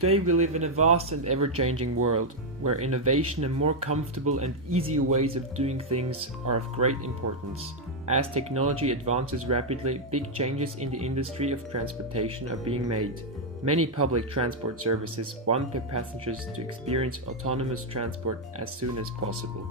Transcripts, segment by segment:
Today we live in a vast and ever-changing world, where innovation and more comfortable and easier ways of doing things are of great importance. As technology advances rapidly, big changes in the industry of transportation are being made. Many public transport services want their passengers to experience autonomous transport as soon as possible.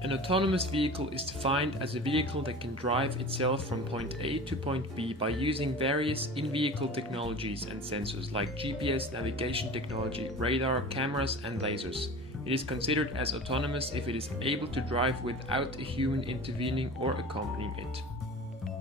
An autonomous vehicle is defined as a vehicle that can drive itself from point A to point B by using various in-vehicle technologies and sensors like GPS, navigation technology, radar, cameras and lasers. It is considered as autonomous if it is able to drive without a human intervening or accompanying it.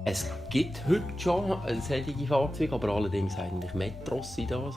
Es gibt heute schon solche Fahrzeuge, aber allerdings eigentlich Metros sind das.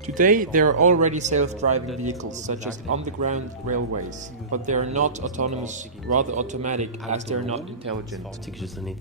Today there are already self-driving vehicles such as underground railways, but they are not autonomous, rather automatic as they are not intelligent. Das Fahrzeug ist also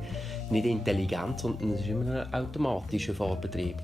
nicht intelligent, sondern es ist immer ein automatischer Fahrbetrieb.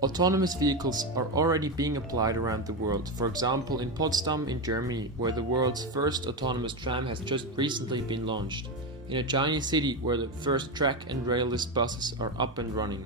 Autonomous vehicles are already being applied around the world, for example in Potsdam in Germany, where the world's first autonomous tram has just recently been launched, in a Chinese city where the first track and railless buses are up and running.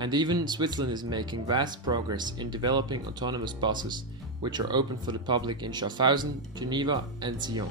And even Switzerland is making vast progress in developing autonomous buses, which are open for the public in Schaffhausen, Geneva and Sion.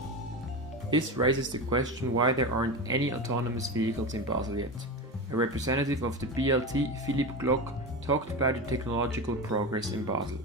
This raises the question why there aren't any autonomous vehicles in Basel yet. A representative of the BLT, Philipp Glock, talked about the technological progress in Basel.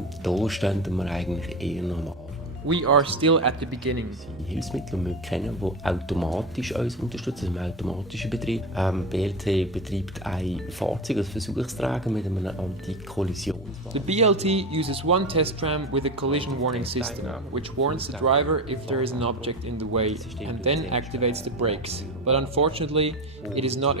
Da stehen wir eigentlich eher noch am Anfang. We are still at the beginning. Hilfsmittel, die wir kennen, die automatisch uns unterstützen, also im automatischen Betrieb. BLT betreibt ein Fahrzeug als Versuchsträger mit einem Anti-Kollisionswagen. The BLT uses one test tram with a collision warning system, which warns the driver if there is an object in the way and then activates the brakes. But unfortunately, it is not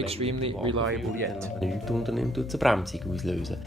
extremely reliable yet. Nichts unternimmt, tut es eine Bremsung auslösen.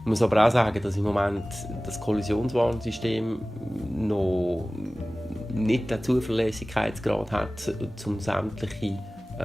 Ich muss aber auch sagen, dass im Moment das Kollisionswarnsystem noch nicht den Zuverlässigkeitsgrad hat, um sämtliche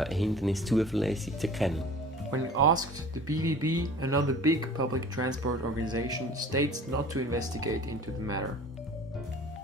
Hindernisse zuverlässig zu erkennen. When asked, the BVB, another big public transport organization, states not to investigate into the matter.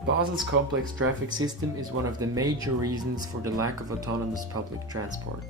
Basel's complex traffic system is one of the major reasons for the lack of autonomous public transport.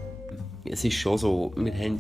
Es ist schon so, wir haben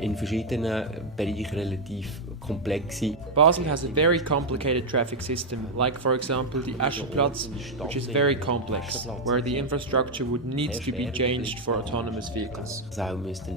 in verschiedenen Bereichen relativ komplexe. Basel has a very complicated traffic system, like for example the Aschenplatz, which is very complex, where the infrastructure would need to be changed for autonomous vehicles. Das auch müsste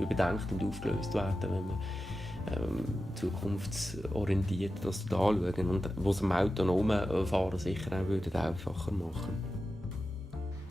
überdenkt und aufgelöst werden, wenn wir zukunftsorientiert das anschauen und was am autonomen Fahren sicher auch einfacher machen.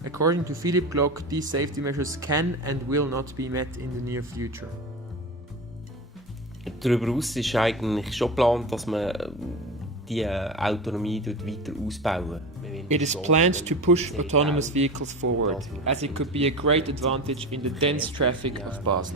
According to Philipp Glock, these safety measures can and will not be met in the near future. Darüber hinaus ist eigentlich schon geplant, dass man die Autonomie weiter ausbauen. It is planned to push autonomous vehicles forward, as it could be a great advantage in the dense traffic of Basel.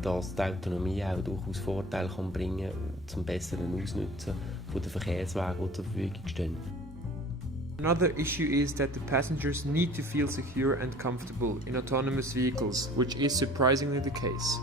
Dass die Autonomie auch durchaus Vorteile bringen kann zum besseren Ausnutzen der Verkehrswege, die zur Verfügung stehen. Another issue is that the passengers need to feel secure and comfortable in autonomous vehicles, which is surprisingly the case.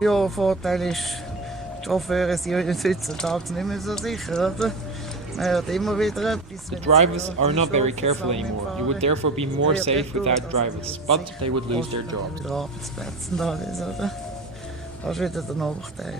Ja, Vorteil ist, die Chauffeure sind heutzutage nicht mehr so sicher, oder? Man hört immer wieder etwas. The drivers are not very careful anymore. You would therefore be more safe without drivers, but they would lose their job. Arbeitsplätze und alles, oder? Das ist wieder der Nachteil.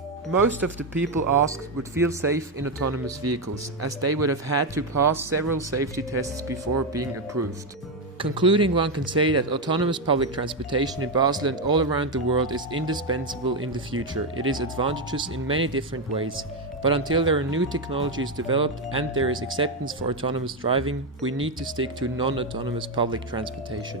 Most of the people asked would feel safe in autonomous vehicles, as they would have had to pass several safety tests before being approved. Concluding, one can say that autonomous public transportation in Basel and all around the world is indispensable in the future. It is advantageous in many different ways, but until there are new technologies developed and there is acceptance for autonomous driving, we need to stick to non-autonomous public transportation.